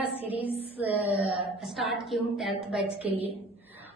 मेरा series start की हूँ 10th बैच के लिए।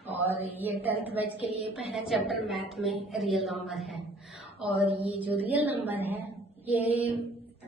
और ये 10th बैच के लिए पहला चैप्टर मैथ में रियल नंबर है। और ये जो रियल नंबर है ये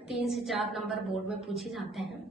3 से 4 नंबर बोर्ड में पूछे जाते हैं।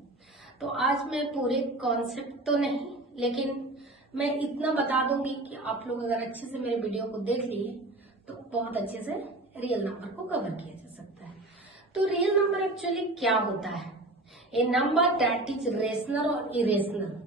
तो आज मैं पूरे कॉन्सेप्ट तो नहीं, लेकिन मैं इतना बता दूंगी कि आप लोग अगर अच्छे से मेरे वीडियो को देख लिए तो बहुत अच्छे से रियल नंबर को कवर किया जा सकता है। तो रियल नंबर एक्चुअली क्या होता है? ए नंबर दैट इज रेशनल और इरेशनल।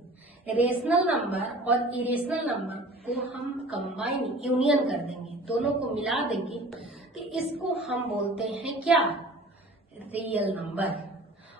रेशनल नंबर और इरेशनल नंबर को हम कंबाइन यूनियन कर देंगे, दोनों को मिला देंगे, तो इसको हम बोलते हैं क्या? Real number.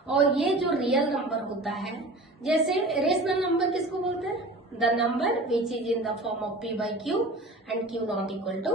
और ये जो रियल नंबर होता है, जैसे रेशनल नंबर किसको बोलते हैं? The number which is in the form of p by q and q not equal to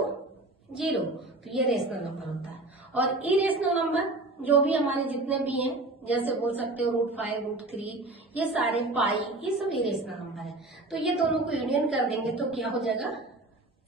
0, तो ये रेशनल नंबर होता है। और इरेशनल नंबर जो भी हमारे जितने भी हैं, जैसे बोल सकते हो √5, √3, ये सारे पाई, ये सब इरेशनल नंबर है। तो ये दोनों को यूनियन कर देंगे तो क्या हो जाएगा?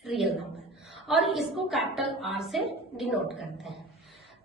Real number. और इसको कैपिटल R से डिनोट करते हैं।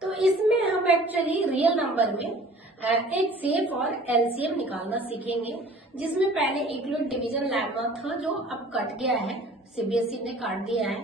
तो इसमें हम एक्चुअली रियल नंबर में HCF और LCM निकालना सीखेंगे, जिसमें पहले इक्वल डिवीजन लेमा था जो अब कट गया है, CBSE ने काट दिया है।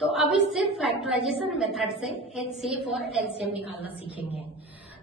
तो अभी सिर्फ फैक्टराइजेशन मेथड से HCF और LCM निकालना सीखेंगे।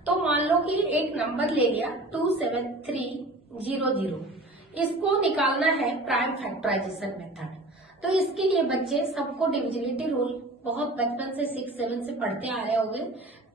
तो मान लो कि एक नंबर ले लिया 27300, इसको निकालना है प्राइम फैक्टराइजेशन मेथड। तो इसके लिए बच्चे सबको डिविजिबिलिटी रूल बहुत बचपन से 6, 7 से पढ़ते आ रहे होंगे।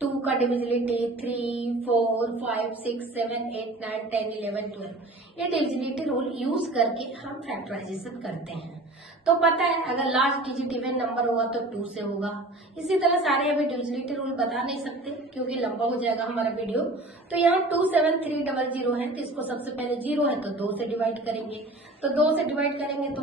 2 का डिविजिबिलिटी 3, 4, 5, 6, 7, 8, 9, 10, 11, 12, ये डिविजिबिलिटी रूल यूज करके हम फैक्टराइजेशन करते हैं। तो पता है अगर लास्ट डिजिट इवन नंबर होगा तो 2 से होगा। इसी तरह सारे अभी डिविजिबिलिटी रूल बता नहीं सकते क्योंकि लंबा हो जाएगा हमारा वीडियो। तो यहाँ 27300 है, तो इसको सबसे पहले 0 है तो 2 से डिवाइड करेंगे, तो 2 से डिवाइड करेंगे तो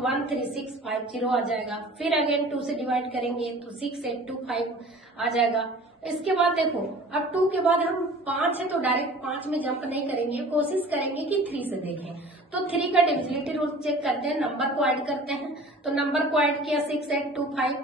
13650 आ जाएगा। फिर अगेन 2 से डिवाइड करेंगे तो 6825 आ जाएगा। इसके बाद देखो, अब 2 के बाद हम 5 है तो डायरेक्ट 5 में जंप नहीं करेंगे, कोशिश करेंगे कि 3 से देखें। तो 3 का डिविजिबिलिटी रूल चेक करते हैं, नंबर को ऐड करते हैं। तो नंबर को ऐड किया 6825,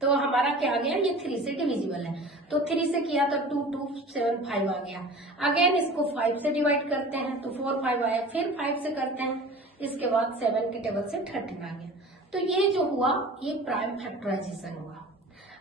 तो हमारा क्या आ गया? ये 3 से डिविजिबल है, तो 3 से किया तो 2275 आ गया। अगेन इसको 5 से डिवाइड करते हैं तो 45 आया, फिर 5 से करते हैं, इसके बाद 7 के टेबल से 13 आ गया। तो ये जो हुआ ये प्राइम फैक्टराइजेशन हुआ।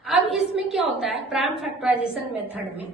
अब इसमें क्या होता है प्राइम फैक्टराइजेशन मेथड में?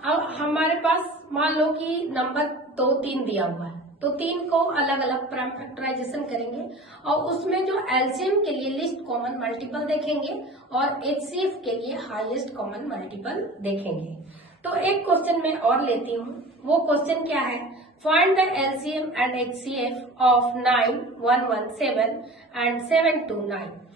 अब हमारे पास मान लो कि नंबर 2, 3 दिया हुआ है, तो 3 को अलग अलग प्राइम फैक्टराइजेशन करेंगे और उसमें जो एलसीएम के लिए लिस्ट कॉमन मल्टीपल देखेंगे और HCF के लिए हाईएस्ट कॉमन मल्टीपल देखेंगे। तो एक क्वेश्चन मैं और लेती हूँ, वो क्वेश्चन क्या है? Find the LCM and HCF of 9, 117 and 729।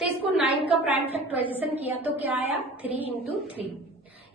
तो इसको 9 का प्राइम फैक्टराइजेशन किया तो क्या आया? 3 into 3।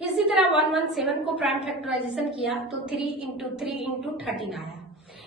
इसी तरह 117 को प्राइम फैक्टराइजेशन किया तो 3 into 3 into 13 आया।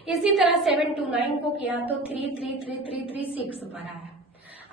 इसी तरह 729 को किया तो 3, 3, 3, 3, 3, 6 पर आया।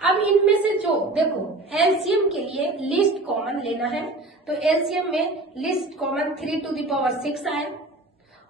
अब इनमें से जो देखो LCM के लिए लिस्ट कॉमन लेना है, तो LCM में list common 3 to the power 6 आया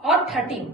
और 13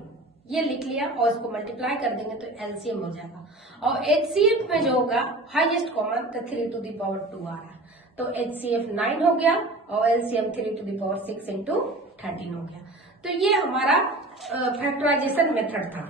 ये लिख लिया और इसको मल्टीप्लाई कर देंगे तो LCM हो जाएगा। और HCF में जो होगा हाईएस्ट कॉमन तो 3 to the power 2 आ रहा है, तो HCF 9 हो गया और LCM 3 to the power 6 into 13 हो गया। तो ये हमारा फैक्टराइजेशन मेथड था।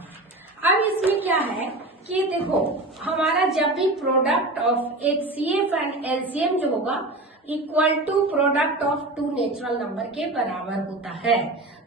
अब इसमें क्या है कि देखो हमारा जब भी product of HCF and LCM जो होगा equal to product of 2 natural number के बराबर होता है।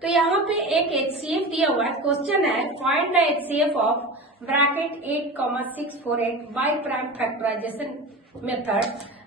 तो यहाँ पे एक HCF दिया हुआ है, क्वेश्चन है find the HCF of bracket 8,648 by prime factorization method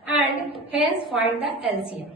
and hence find the LCM।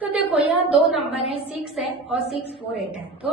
तो देखो यहाँ 2 नंबर है, 6 है और 648 है। तो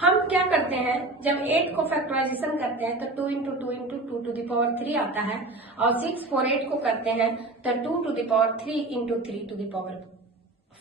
हम क्या करते हैं, जब 8 को फैक्टराइजेशन करते हैं तो 2 into 2 into 2 to the power 3 आता है, और 648 को करते हैं तो 2 to the power 3 into 3 to the power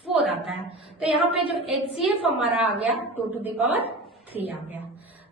4 आता है। तो यहाँ पे जो HCF हमारा आ गया 2 to the power 3 आ गया।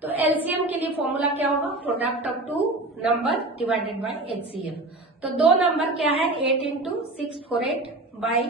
तो LCM के लिए फॉर्मूला क्या होगा? Product of 2 number divided by HCF। तो 2 नंबर क्या है? 8 into 648 बाई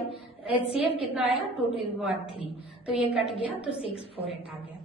HCF कितना आया? 2 to the power 3, तो ये कट गया तो 648 आ गया।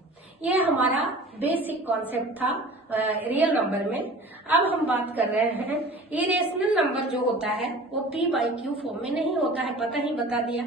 ये हमारा बेसिक कॉन्सेप्ट था रियल नंबर में। अब हम बात कर रहे हैं इरेशनल नंबर जो होता है वो p by q फॉर्म में नहीं होता है, पता ही बता दिया।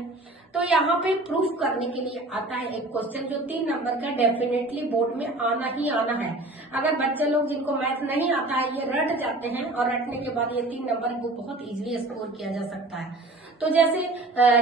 तो यहाँ पे प्रूफ करने के लिए आता है एक क्वेश्चन जो 3 नंबर का डेफिनेटली बोर्ड में आना ही आना है। अगर बच्चे लोग जिनको मैथ नहीं आता है ये रट जाते हैं और रटने के बाद ये 3 नंबर वो बहुत इजीली स्कोर किया जा सकता है। तो जैसे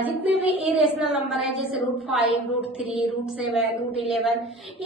जितने भी इरेशनल नंबर है जैसे √5, √3, √7, √11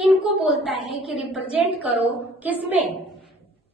इनको बोलता है कि रिप्रेजेंट करो किसमें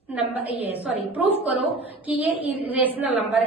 नंबर प्रूफ करो कि ये इरेशनल नंबर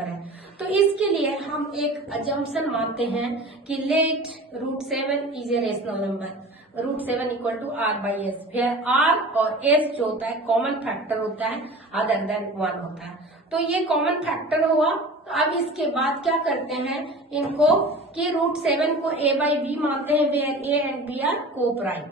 है। तो इसके लिए हम एक अजम्पशन मानते हैं कि let √7 is a rational number, √7 equal to R/S, फिर R और S जो होता है कॉमन फैक्टर होता है अदर देन 1 होता है। तो ये कॉमन फैक्टर हुआ। तो अब इसके बाद क्या करते हैं इनको कि √7 को A/B मानते हैं where A and B are coprime.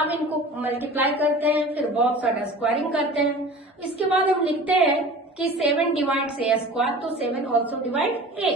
अब इनको मल्टीप्लाई करते हैं, फिर बहुत सारा स्क्वायरिंग करते हैं। इसके बाद हम लिखते हैं कि 7 डिवाइड्स A², तो 7 ऑल्सो डिवाइड A।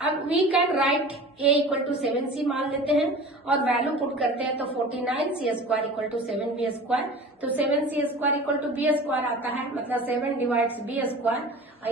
अब we can write A equal to 7C मान लेते हैं और वैल्यू पुट करते हैं तो 49C² इक्वल टू 7B², तो 7C² इक्वल टू B² आता है, मतलब 7 divides B²,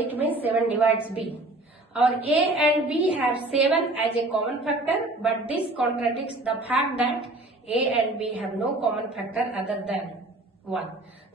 it mean 7 divides B। और A and B have 7 as a common factor, but this contradicts the fact that A and B have no common factor other than 1।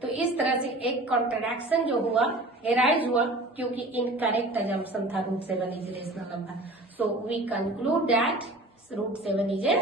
तो इस तरह से एक contradiction जो हुआ एराइज हुआ क्योंकि इनकरेक्ट अजम्पशन था √7 is rational number. So we conclude that √7 is a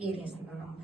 irrational number.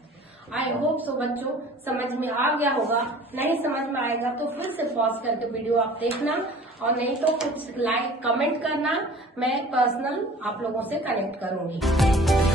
I hope so बच्चों समझ में आ गया होगा। नहीं समझ में आएगा तो फिर से पॉज करके वीडियो आप देखना और नहीं तो कुछ लाइक कमेंट करना, मैं पर्सनल आप लोगों से कनेक्ट करूंगी।